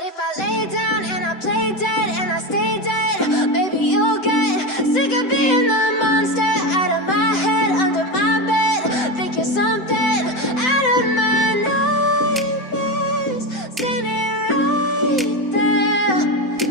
But if I lay down and I play dead and I stay dead, maybe you'll get sick of being the monster out of my head, under my bed, thinking something out of my nightmares, standing right there.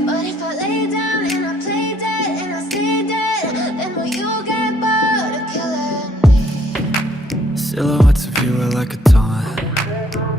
But if I lay down and I play dead and I stay dead, then will you get bored of killing me? Silhouettes of you are like a taunt.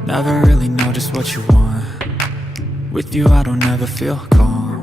Never really know just what you want. With you I don't ever feel calm.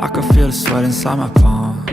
I can feel the sweat inside my palms.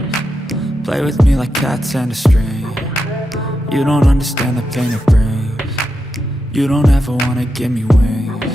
Play with me like cats and a string. You don't understand the pain it brings. You don't ever wanna give me wings.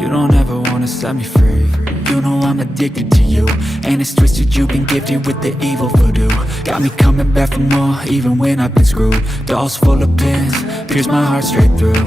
You don't ever wanna set me free. You know I'm addicted to you, and it's twisted, you've been gifted with the evil voodoo. Got me coming back for more, even when I've been screwed. Dolls full of pins, pierce my heart straight through.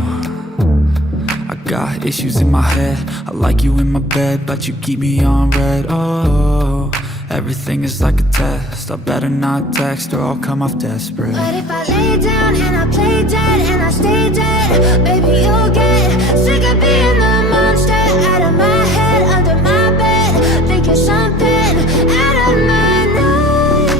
I got issues in my head, I like you in my bed, but you keep me on red. Oh, everything is like a test, I better not text or I'll come off desperate. But if I lay down and I play dead and I stay dead, baby you'll get sick of being the monster out of my head, under my bed, thinking something out of my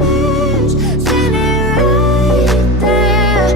nightmares, standing right there.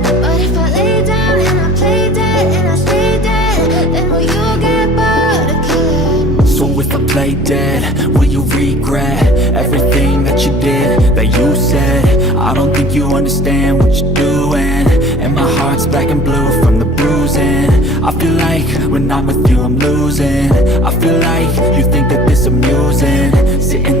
But if I lay down and I play dead and I stay dead, then will you get bored of killing me? So if I play dead, will you regret everything that you did, that you said? I don't think you understand what you're doing, and my heart's black and blue from the bruising. I feel like when I'm with you I'm losing. I feel like you think that this amusing, sitting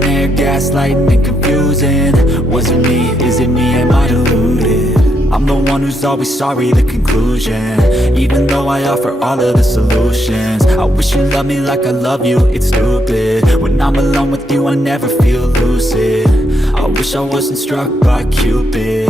there gaslighting and confusing. Was it me? Is it me? Am I deluded? I'm the one who's always sorry, the conclusion, even though I offer all of the solutions. I wish you loved me like I love you, it's stupid. When I'm alone with you I never feel lucid. I wish I wasn't struck by Cupid.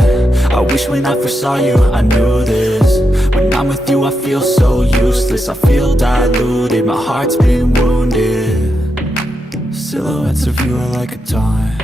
I wish when I first saw you I knew this. When I'm with you I feel so useless, I feel diluted, my heart's been wounded. Silhouettes of you are like a taunt.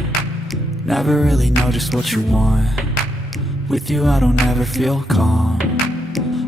Never really know just what you want. With you I don't ever feel calm.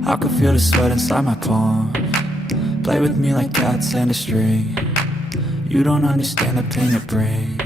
I can feel the sweat inside my palms. Play with me like cats and a string. You don't understand the pain it brings.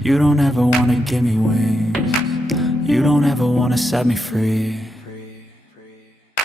You don't ever wanna give me wings. You don't ever wanna set me free.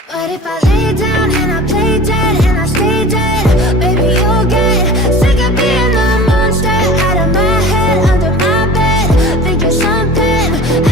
But if I lay down and I play dead and I stay dead, baby you'll get sick of being the monster out of my head, under my bed, thinking something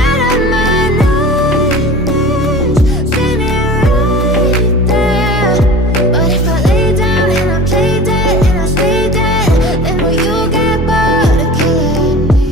out of my nightmares, standing right there. But if I lay down and I play dead and I stay dead, then will you get bored of killing me?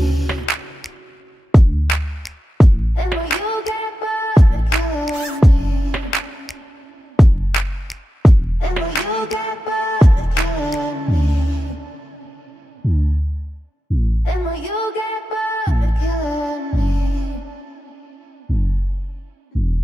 Then will you get bored of killing me? And will you get bored of killing me? And will you get bored of killing me?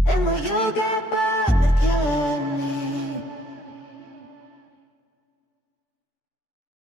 And will you get bored of killing me?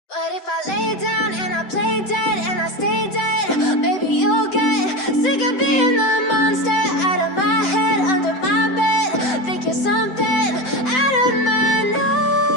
But if I lay down and I play dead and I stay dead, maybe you'll get sick of being the monster out of my head, under my bed, thinking something out of my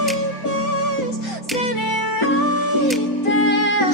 nightmares, standing right there.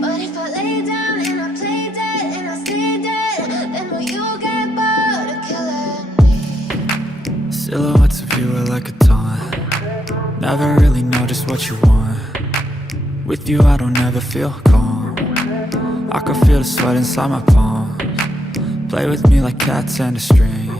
But if I lay down and I play dead and I stay dead, then will you get bored of killing me? Silhouettes of you are like a taunt. Never really know just what you want. With you I don't ever feel calm. I can feel the sweat inside my palms. Play with me like cats and a string.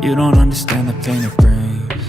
You don't understand the pain it brings.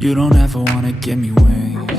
You don't ever wanna give me wings.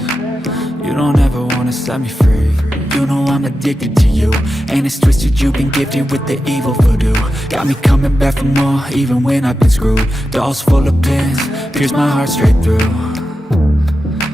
You don't ever wanna set me free. You know I'm addicted to you, and it's twisted, you've been gifted with the evil voodoo. Got me coming back for more, even when I've been screwed. Dolls full of pins, pierce my heart straight through.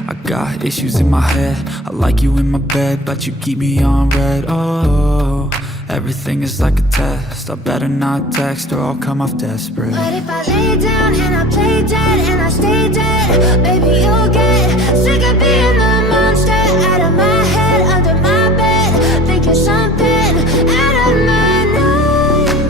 I got issues in my head, I like you in my bed, but you keep me on red. Oh, everything is like a test, I better not text or I'll come off desperate. But if I lay down and I play dead and I stay dead, baby you'll get sick of being the monster out of my head, under my bed, thinking something out of my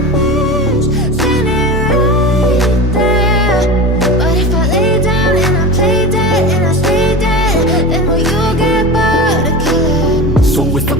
nightmares, standing right there. But if I lay down and I play dead and I stay dead, then will you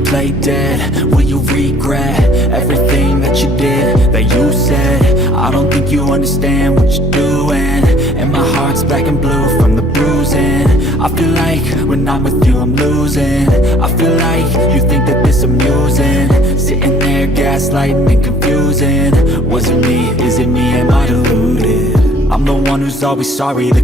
play dead, will you regret everything that you did, that you said? I don't think you understand what you're doing, and my heart's black and blue from the bruising. I feel like when I'm with you I'm losing. I feel like you think that this amusing, sitting there gaslighting and confusing. Was it me? Is it me? Am I deluded? I'm the one who's always sorry, the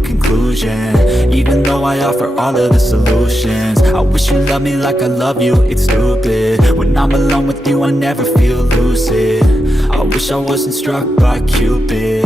conclusion, even though I offer all of the solutions. I wish you loved me like I love you, it's stupid. When I'm alone with you I never feel lucid. I wish I wasn't struck by Cupid.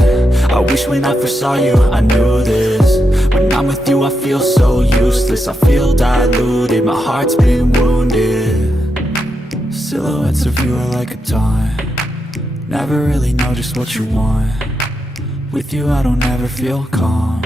I wish when I first saw you I knew this. When I'm with you I feel so useless, I feel diluted, my heart's been wounded. Silhouettes of you are like a taunt, never really know just what you want. With you I don't ever feel calm,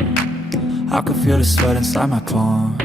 I can feel the sweat inside my palms.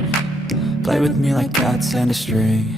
Play with me like cats and a string,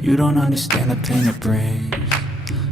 you don't understand the pain it brings.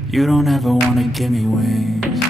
You don't ever wanna give me wings,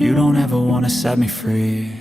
you don't ever wanna set me free.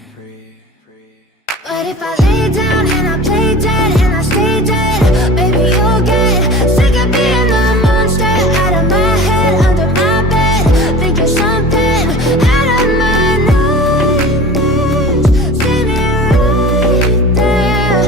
But if I lay down and I play dead and I stay dead, baby you'll get sick of being the monster out of my head, under my bed, thinking something out of my nightmares. See me right there.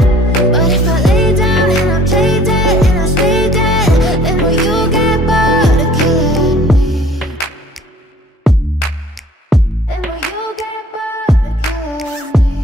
But if I lay down and I play dead and I stay dead, then will you get bored of killing me? Then will you get bored of killing me?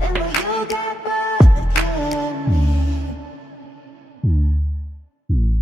And will you get bored of killing me?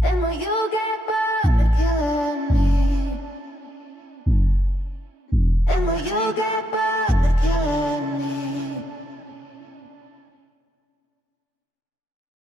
And will you get bored of killing me? And will you get bored of killing me?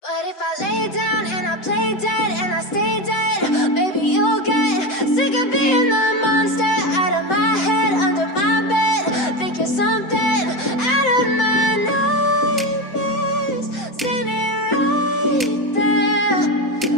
But if I lay down and I play dead and I stay dead, baby you'll get sick of being the monster out of my head, under my bed, thinking something out of my nightmares. See me right there.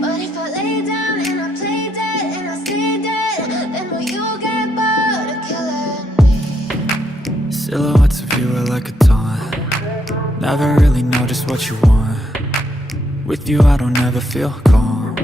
But if I lay down and I play dead and I stay dead, then will you get bored of killing me? Silhouettes of you are like a taunt, never really know just what you want. With you I don't ever feel calm,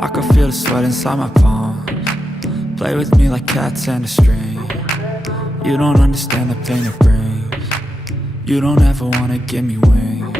I can feel the sweat inside my palms. Play with me like cats and a string, you don't understand the pain it brings. You don't ever wanna give me wings,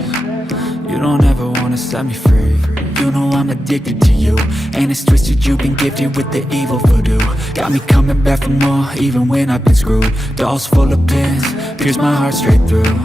you don't ever wanna set me free. You know I'm addicted to you, and it's twisted you've been gifted with the evil voodoo. Got me coming back for more, even when I've been screwed. Dolls full of pins, pierce my heart straight through.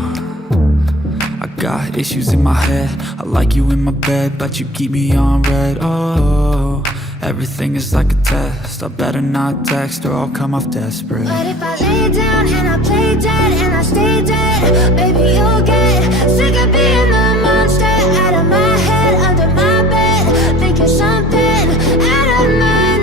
I got issues in my head, I like you in my bed, but you keep me on red. Oh, everything is like a test, I better not text or I'll come off desperate. But if I lay down and I play dead and I stay dead, baby you'll get sick of being the monster out of my head, under my bed, thinking something out of my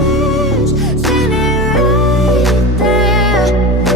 nightmares. See me right there.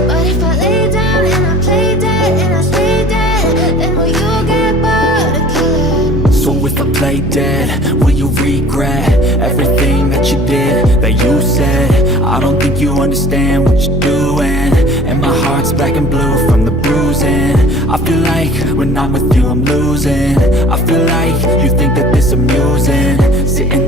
But if I lay down and I play dead and I stay dead, then will you get bored of killing me? So if I play dead, will you regret everything that you did, that you said? I don't think you understand what you're doing, and my heart's black and blue from the bruising. I feel like when I'm with you I'm losing. I feel like you think that this amusing, sitting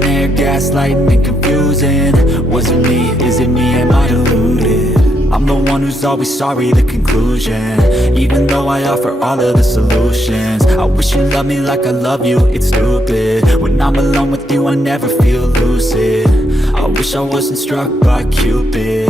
there gaslighting and confusing. Was it me? Is it me? Am I deluded? I'm the one who's always sorry, the conclusion, even though I offer all of the solutions. I wish you loved me like I love you, it's stupid. When I'm alone with you I never feel lucid. I wish I wasn't struck by Cupid.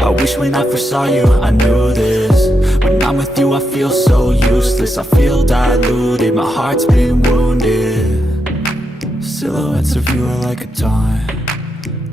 I wish when I first saw you I knew this. When I'm with you I feel so useless, I feel diluted, my heart's been wounded. Silhouettes of you are like a taunt,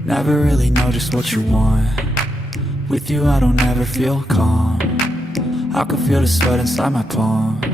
never really know just what you want. With you I don't ever feel calm, I can feel the sweat inside my palms.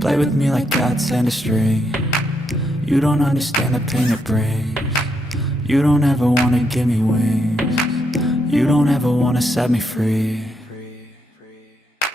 Play with me like cats and a string, you don't understand the pain it brings. You don't ever wanna give me wings, you don't ever wanna set me free.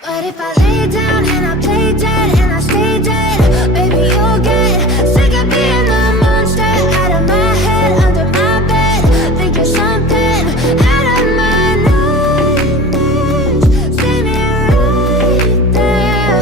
But if I lay down and I play dead and I stay dead, baby you'll get sick of being the monster out of my head, under my bed, thinking something out of my nightmares. See me right there.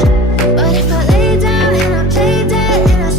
But if I lay down and I play dead and I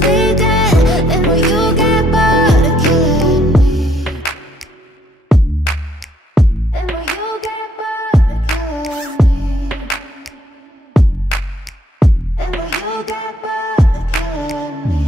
get bored of killing me?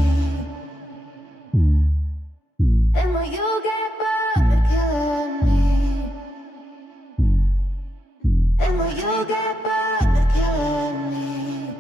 And will you get bored of killing me? And will you get bored of killing me?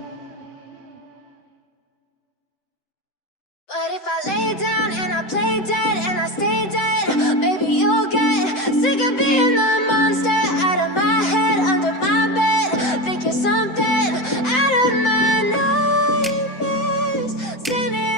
But if I lay down and I play dead and I stay dead, maybe you'll get sick of being the monster out of my head, under my bed. Think you're something out of my nightmares, standing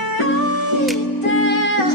right there.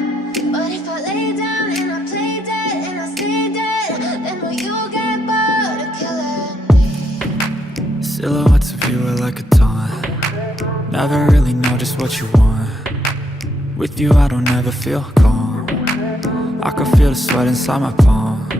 But if I lay down and I play dead and I stay dead, then will you get bored of killing me? Silhouettes of you are like a taunt. Never really know just what you want. With you I don't ever feel calm. I can feel the sweat inside my palms.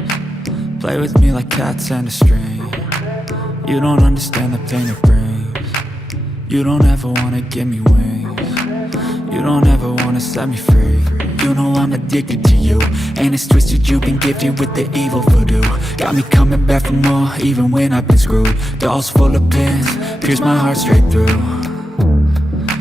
Play with me like cats and a string. You don't understand the pain it brings. You don't ever wanna give me wings. You don't ever wanna set me free. You know I'm addicted to you, and it's twisted, you've been gifted with the evil voodoo. Got me coming back for more, even when I've been screwed. Dolls full of pins, pierce my heart straight through.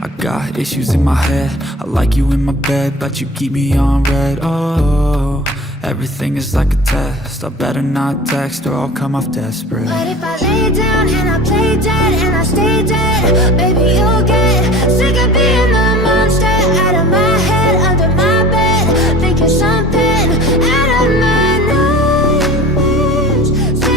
I got issues in my head, I like you in my bed, but you keep me on red. Oh, everything is like a test, I better not text or I'll come off desperate. But if I lay down and I play dead and I stay dead, baby you'll get